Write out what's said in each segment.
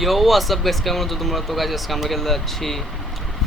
ইয়ো WhatsApp guys, কেমন আছো তোমরা? তো গাইস আজকে আমরা খেলতে যাচ্ছি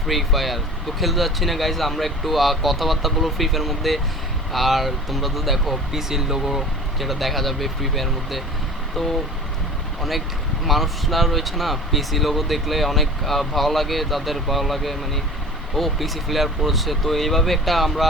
ফ্রি ফায়ার। তো খেলতে যাচ্ছি না গাইস, আমরা একটু কথাবার্তা বলবো ফ্রি ফায়ার মধ্যে। আর তোমরা তো দেখো পিসির লোগো যেটা দেখা যাবে ফ্রি ফায়ার মধ্যে। তো অনেক মানুষরা রয়েছে না, পিসি লোগো দেখলে অনেক ভালো লাগে, তাদের ভালো লাগে মানে ও পিসি প্লেয়ার পড়ছে। তো এইভাবে একটা আমরা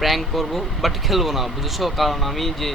প্র্যাঙ্ক করব, বাট খেলবো না, বুঝেছো? কারণ আমি যে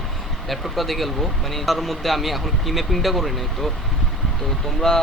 ল্যাপটপটাতে খেলবো মানে তার মধ্যে আমি এখন কি ম্যাপিংটা করে নিই। তো তো তোমরা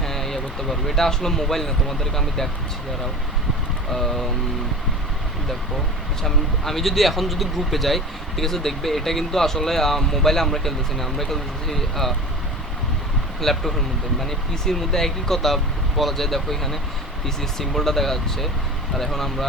হ্যাঁ ইয়ে করতে পারবে। এটা আসলে মোবাইল না, তোমাদেরকে আমি দেখাচ্ছি দাঁড়াও। আম, দেখো, আচ্ছা আমি যদি এখন যদি গ্রুপে যাই, ঠিক আছে, দেখবে এটা কিন্তু আসলে মোবাইলে আমরা খেলতেছি না, আমরা খেলতেছি ল্যাপটপের মধ্যে, মানে পিসির মধ্যে একই কথা বলা যায়। দেখো এখানে পিসির সিম্বলটা দেখা যাচ্ছে। আর এখন আমরা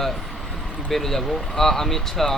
বেরো যাব।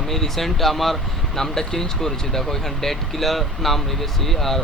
আমি রিসেন্ট আমার নামটা চেঞ্জ করেছি, দেখো এখানে ডেড কিলার নাম রেখেছি। আর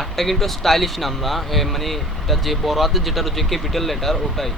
আরটা কিন্তু স্টাইলিশ নাম না, মানে এটা যে বড় হাতে যেটা রয়েছে ক্যাপিটাল লেটার ওটাই।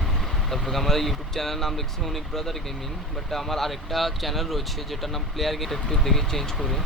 তারপর আমার ইউটিউব চ্যানেল নাম লিখছি অনেক ব্রাদার গেমিং, বাট আমার আরেকটা চ্যানেল রয়েছে যেটার নাম প্লেয়ার গেট, একটু দেখে চেঞ্জ করে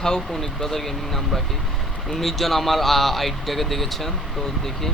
থাকুক অনেক ব্রাদার গেমিং নাম রাখি। 19 জন আমার আইডিটাকে দেখেছেন, তো দেখি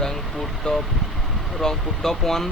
Rangpur top Rangpur top 1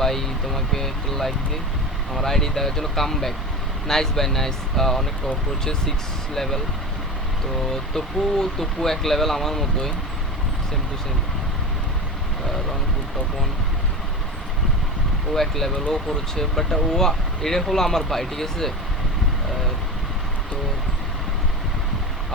bye, তোমাকে একটা লাইক দিই আমার আইডি দেখার জন্য। Come back, nice bye nice, অনেক টপ করছে 6 লেভেল। তো তপু তপু 1 লেভেল আমার মতোই, same to same. Rangpur top 1, ও 1 লেভেল ও করেছে, বাট এটা হলো আমার ভাই, ঠিক আছে। তো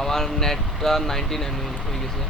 আমার নেটটা 99 হয়ে গেছে।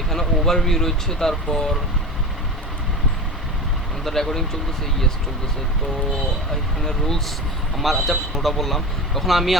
এখানে ওভারভিউ রয়েছে, তারপর আমাদের রেকর্ডিং চলতেছে, ইয়েস চলতেছে। তো এখানে রুলস আমার, আচ্ছা ওটা বললাম। তখন আমি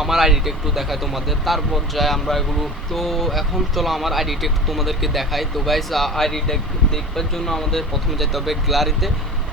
আমার আইডিটা একটু দেখাই তোমাদের, তারপর যাই আমরা এগুলো। তো এখন চলো আমার আইডিটা একটু তোমাদেরকে দেখাই। তো গাইস আইডিটা দেখবার জন্য আমাদের প্রথমে যেতে হবে গ্যালারিতে।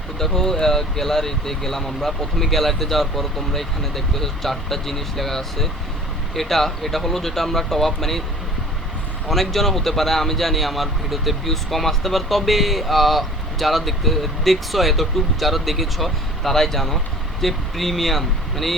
তো দেখো গ্যালারিতে গেলাম আমরা। প্রথমে গ্যালারিতে যাওয়ার পর তোমরা এখানে দেখতেছো 4টা জিনিস লেখা আছে। এটা এটা হলো যেটা আমরা টপ আপ, মানে অনেকজনও হতে পারে, আমি জানি আমার ভিডিওতে ভিউজ কম আসতে পারে, তবে যারা দেখছো এতটুকু, যারা দেখেছ তারাই জানো যে প্রিমিয়াম মানে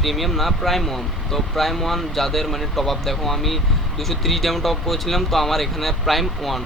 প্রিমিয়াম না, প্রাইম 1। তো প্রাইম 1 যাদের মানে টপ আপ, দেখো আমি 230 ডায়মন্ড টপ করেছিলাম, তো আমার এখানে প্রাইম 1।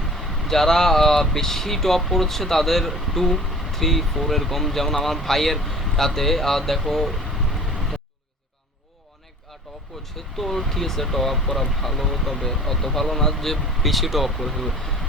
যারা বেশি টপ করেছে তাদের 2, 3, 4 এরকম, যেমন আমার ভাইয়ের তাতে দেখো ও অনেক টপ আপ করছে। তো ঠিক আছে, টপ আপ করা ভালো, তবে অত ভালো না যে বেশি টপ আপ করেছে।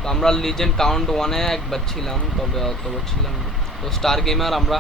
তো আমরা লিজেন্ড কাউন্ট 1-এ একবার ছিলাম, তবে অতবার ছিলাম না। তো স্টার গেমার আমরা,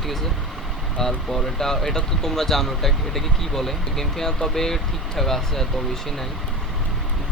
ঠিক আছে। তারপর এটা এটা তো তোমরা জানো এটাকে কি বলে গেম ফেয়ার, তবে ঠিকঠাক আছে, এত বেশি নাই।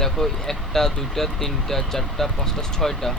দেখো 1টা 2টা 3টা 4টা 5টা 6টা।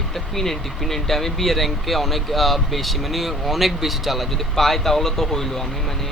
একটা P90 আমি বিয়ে র্যাঙ্কে অনেক বেশি, মানে অনেক বেশি চালাই, যদি পাই তাহলে তো হইলো, আমি মানে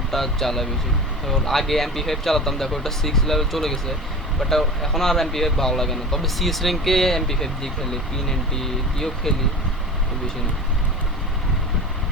ওটা চালাই বেশি। তো আগে MP5 চালাতাম, দেখো ওটা 6 লেভেল চলে গেছে, বাট এখন আর MP5 ভালো লাগে না। তবে CS র্যাঙ্কে MP5 দিয়ে খেলি, P90 দিয়েও খেলি, বেশি না।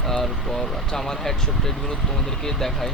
তারপর আচ্ছা আমার হেডশট রেটগুলো তোমাদেরকে দেখাই।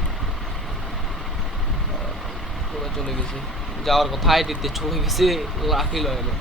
ওরা চলে গেছে, যাওয়ার কথা আইডিতে চলে গেছে, লাকি লয়েলে।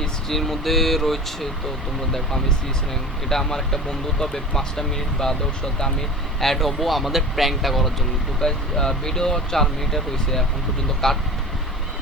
হিস্ট্রির মধ্যে রয়েছে, তো তোমরা দেখো আমি সিএস র্যাঙ্ক, এটা আমার একটা বন্ধু, তবে 5টা মিনিট বাদে ওর সাথে আমি অ্যাড হবো আমাদের প্র্যাঙ্কটা করার জন্য। তো গাইস ভিডিও 4 মিনিটের হয়েছে এখন পর্যন্ত,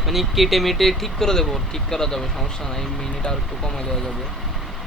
মানে কেটে মেটে ঠিক করে দেবো, ঠিক করা যাবে, সমস্যা নাই, মিনিট আর একটু কমে দেওয়া যাবে।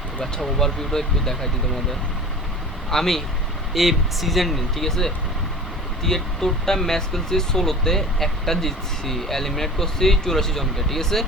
তো আচ্ছা ওভারভিউটা একটু দেখাই দিই তোমাদের। আমি এই সিজন নিই, ঠিক আছে, 73টা ম্যাচ খেলছি, 16তে একটা জিতছি, এলিমিনেট করছি 84 জনকে, ঠিক আছে।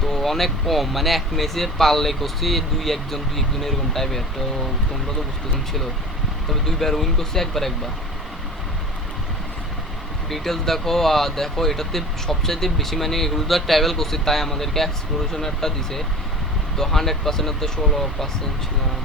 তো অনেক কম, মানে এক ম্যাচে পারলে করছি 2-1 এরকম টাইপের। তো তোমরা তো বুঝতেছেন ছিল, তবে 2বার উইন করছি, একবার। ডিটেলস দেখো, দেখো এটাতে সবচাইতে বেশি, মানে এগুলো তো ট্রাভেল করছি তাই আমাদেরকে এক্সপ্লোরেশনেরটা দিছে। তো 100%-এর 16% ছিলাম।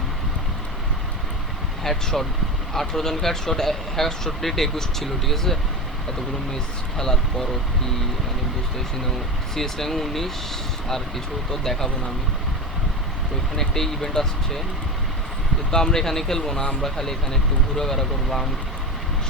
হেডশট 18 জনকে হেডশট রেট 21 ছিল, ঠিক আছে। এতগুলো ম্যাচ খেলার পরও কি মানে বুঝতেছি না। CS র্যাঙ্ক 19, আর কিছু তো দেখাবো না আমি। তো এখানে একটা ইভেন্ট আসছে, কিন্তু আমরা এখানে খেলবো না, আমরা খালি এখানে একটু ঘোরাঘোরা করবো।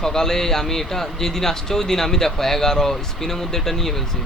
সকালে আমি এটা যেদিন আসছে ওই দিন আমি দেখো 11 স্পিনের মধ্যে এটা নিয়ে ফেলছি,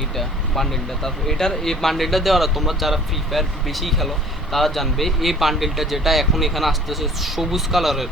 এইটা বান্ডেলটা। তারপর এই বান্ডেলটা দেওয়ার তোমরা যারা ফ্রি ফায়ার বেশি খেলো তারা জানবে এই বান্ডেলটা যেটা এখন এখানে আসতেছে সবুজ কালারের,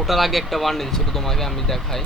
ওটার আগে একটা বান্ডেল ছিল, তোমাকে আমি দেখাই।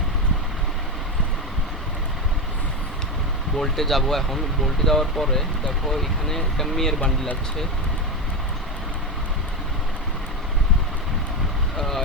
বোল্টে যাব, এখন বোল্টে যাওয়ার পরে দেখো এখানে একটা মেয়ের বান্ডেল আছে,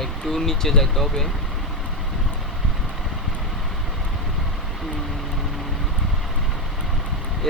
একটু নিচে যাইতে হবে।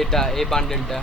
এটা এই বান্ডেলটা,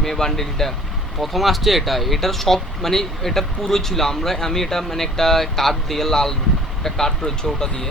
মেয়ে বান্ডেলটা প্রথম আসছে, এটার সব মানে এটা পুরো ছিল, আমি এটা মানে একটা কার্ড দিয়ে, লাল একটা কার্ড রয়েছে ওটা দিয়ে।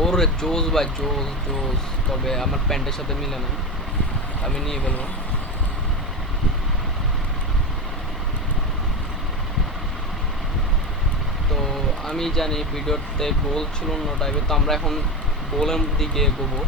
ওর জোস ভাই, জোস জোস, তবে আমার প্যান্টের সাথে মিলে না, আমি নিয়ে ফেলবো। তো আমি জানি ভিডিওতে গোল ছিল অন্য টাইপের, তো আমরা এখন গোলের দিকে এগোবো।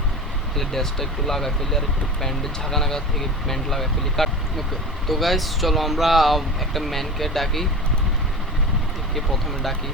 ড্রেসটা একটু লাগাই ফেলি, আর একটু প্যান্ট ঝাঁকা নাগা থেকে প্যান্ট লাগাই ফেলি, কাট। ওকে, তো গাইস চলো আমরা একটা ম্যানকে ডাকি, প্রথমে ডাকি,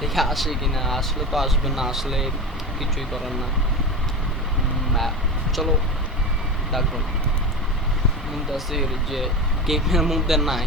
দেখে আসে কিনা, আসলে তো আসবে, না আসলে কিছুই করার না। চলো ডাকবো। মুনতাসির যে গেমের মধ্যে নাই,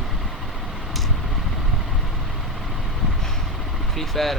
ফ্রি ফায়ার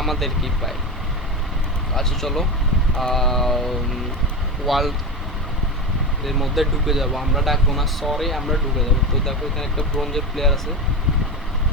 আমাদের কি পায়। আচ্ছা চলো ওয়ার্ল্ড এর মধ্যে ঢুকে যাব, আমরা ডাকবো না, সরি আমরা ঢুকে যাবো। তো দেখো এখানে একটা ব্রোঞ্জের প্লেয়ার আছে,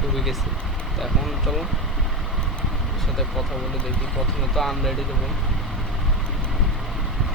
ঢুকে গেছে। তো এখন চলো সাথে কথা বলে দেখি। প্রথমে তো আনরেডি দেবো,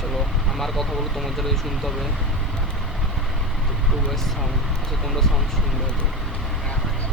চলো আমার কথা বলো, তোমাদের শুনতে হবে একটু সাউন্ড। আচ্ছা তোমরা সাউন্ড শুনবে তো?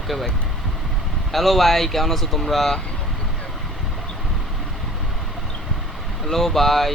ওকে ভাই, হ্যালো ভাই, কেমন আছো তোমরা? হ্যালো ভাই,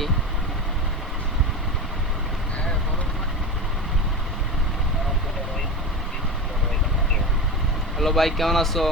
হ্যালো ভাই, কেমন আছো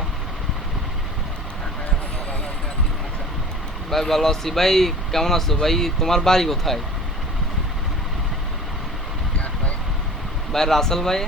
ভাই? ভালো আছি ভাই, কেমন আছো ভাই? তোমার বাড়ি কোথায় ভাই? রাসেল ভাই,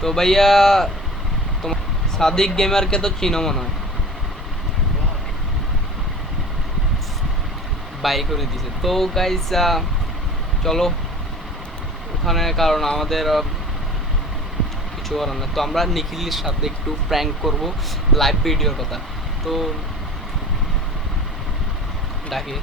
তো ভাইয়া তোমার সাদিক গেমারকে তো চিনো মনে হয়, বাই করে দিছে। তো গাইস চলো ওখানে, কারণ আমাদের কিছু করার না, তো আমরা নিখিলের সাথে একটু প্র্যাঙ্ক করব লাইভ ভিডিওর কথা। তো ডাকে,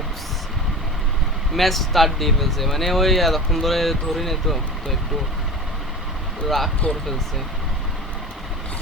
উপস ম্যাচ স্টার্ট দিয়ে ফেলছে, মানে ওই এতক্ষণ ধরে ধরি নেই, তো তো একটু রাগ করে ফেলছে।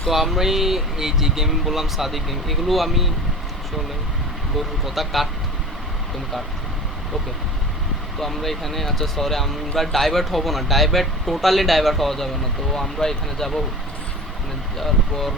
তো আমরাই এই যে গেম বললাম সাদিক গেম, এগুলো আমি আসলে গরুর কথা, কাট একদম কাট। ওকে, তো আমরা এখানে, আচ্ছা সরি আমরা ডাইভার্ট হব না, টোটালি ডাইভার্ট হওয়া যাবে না। তো আমরা এখানে যাব, তারপর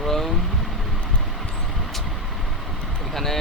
এখানে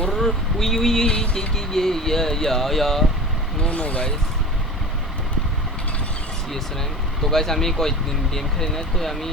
ওর we we know know guys, CS rank. তো গাইস আমি কয়েকদিন গেম খেলি না, তো আমি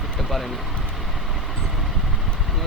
করতে পারিনি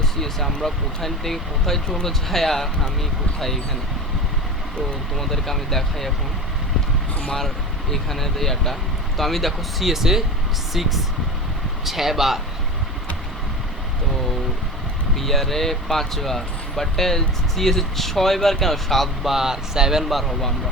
সিএস। আমরা কোথায় থেকে কোথায় চলে যাই, আর আমি কোথায় এখানে। তো তোমাদেরকে আমি দেখাই এখন আমার এখানের ইয়াটা। তো আমি দেখো সিএসএ 6 বার, তো বিয়ারে 5 বার, বাট সিএসএ 6 বার কেন, 7 বার 7 বার হবো আমরা।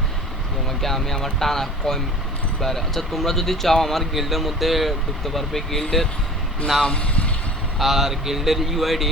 তোমাকে আমি আমার টানা কয়বার, আচ্ছা তোমরা যদি চাও আমার গিল্ডের মধ্যে ঢুকতে পারবে, গিল্ডের নাম আর গিল্ডের ইউআইডি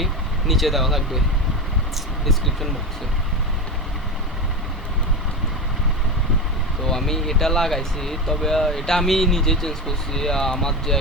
নিচে দেওয়া থাকবে ডিসক্রিপশন বক্সে। তো আমি এটা লাগাইছি, তবে এটা আমি নিজে চেঞ্জ করছি, আমার যে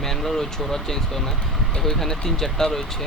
ম্যানরা রয়েছে ওরা চেঞ্জ করে না। দেখো এখানে 3-4টা রয়েছে,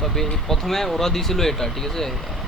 তবে প্রথমে ওরা দিয়েছিল এটা, ঠিক আছে,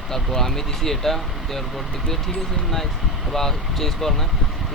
তারপর আমি দিছি এটা, দেওয়ার পর দেখি ঠিক আছে নাইস, ওরা চেঞ্জ করে না।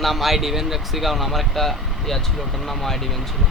নাম আইডি ভ্যান রাখছি, কারণ আমার একটা ইয়া ছিল, ওটার নাম আইডি ভ্যান ছিল,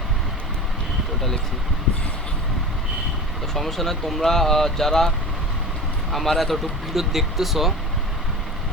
ওটা লিখছি। তো সমস্যা নয়, তোমরা যারা আমার এতটুকু ভিডিও দেখতেছো,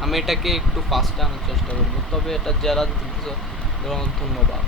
আমি এটাকে একটু ফাস্টে আনার চেষ্টা করবো, তবে এটা যারা দেখতেছো ধন্যবাদ।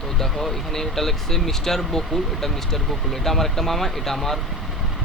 তো দেখো এখানে এটা লিখছে মিস্টার বকুল, এটা মিস্টার বকুল, এটা আমার একটা মামা, এটা আমার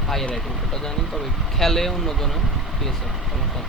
ভাইয়ের আইডি, ওটা জানি, তবে খেলে অন্যজনে, ঠিক আছে সমস্যা।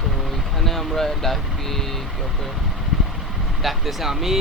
তো এখানে আমরা ডাকতেছে, আমি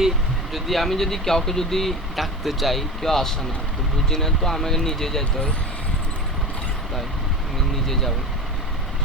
যদি আমি যদি কাউকে যদি ডাকতে চাই কেউ আসে না, তো বুঝি না, তো আমাকে নিজে যেতে হয়, তাই আমি নিজে যাব।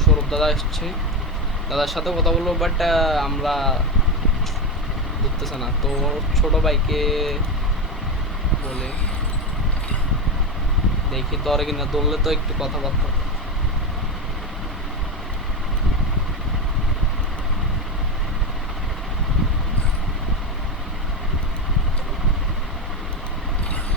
সৌরভ দাদা এসছে, দাদার সাথে কথা বলবো, বাট আমরা ধরতেছে না, তো ছোট ভাইকে বলে দেখি তোর কিনা ধরলে তো একটু কথাবার্তা।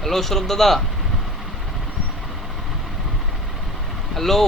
হ্যালো সৌরভ দাদা, হ্যালো।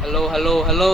Hello hello hello.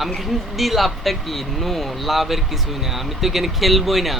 আমি দি লাভটা কি? নো, লাভের কিছুই না, আমি তো এখানে খেলবই না।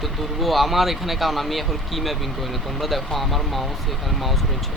তো দুর্ব আমার এখানে, কারণ আমি এখন কি ম্যাপিং করি না। তোমরা দেখো আমার মাউস, এখানে মাউস রয়েছে,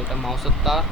এটা মাউসের তার।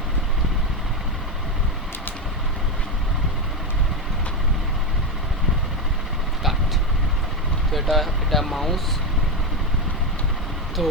কাট। তো এটা মাউস। তো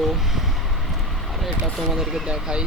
আরে এটা তোমাদেরকে দেখাই,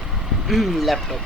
ল্যাপটপ।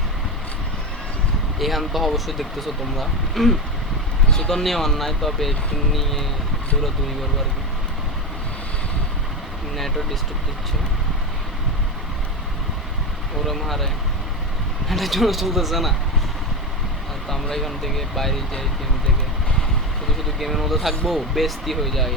এখান তো অবশ্যই দেখতেছো তোমরা, কিছু তো নেওয়ার নাই, তবে একটু নিয়ে দৌড়াদৌড়ি করবো আর কি। নেটও ডিস্টার্ব দিচ্ছে, ওরম হারে এটা জন্য চলতেছে না। তো আমরা এখান থেকে বাইরে যাই, গেম থেকে শুধু শুধু গেমের মধ্যে থাকবো, বেস্তি হয়ে যায়।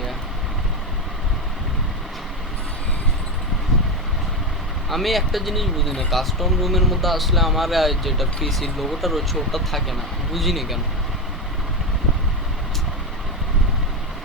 আমি একটা জিনিস বুঝি না, কাস্টম রুমের মধ্যে আসলে আমার যেটা পিসির লোগোটা রয়েছে ওটা থাকে না, বুঝি না কেন।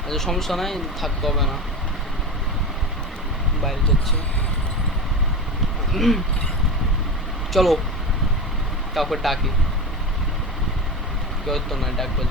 আচ্ছা সমস্যা নাই, থাকতে হবে না, বাইরে যাচ্ছি। চলো কাউকে ডাকি, কেউ তো নয় ডাকবে,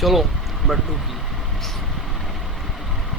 চলো আমরা ঢুকি।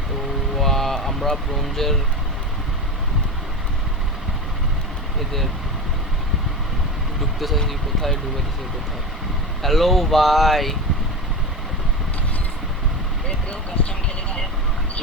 তো আমরা ব্রোঞ্জের এদের ঢুকতে চাইছি, কোথায় ঢুকে দিছি কোথায়। হ্যালো ভাই,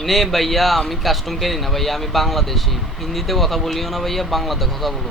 নে ভাইয়া, আমি কাস্টম খেলি না ভাইয়া, আমি বাংলাদেশি। হিন্দিতে কথা বলিও না ভাইয়া, বাংলাতে কথা বলো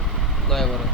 দয়া করে।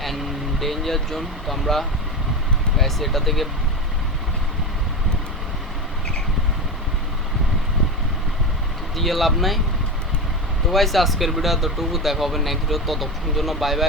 অ্যান্ড ডেঞ্জার জোন, তো আমরা এটা থেকে দিয়ে লাভ নাই। তো গাইস আজকের ভিডিও এতটুকু, দেখা হবে নেক্সট ভিডিও, ততক্ষণ জন্য বাই বাই।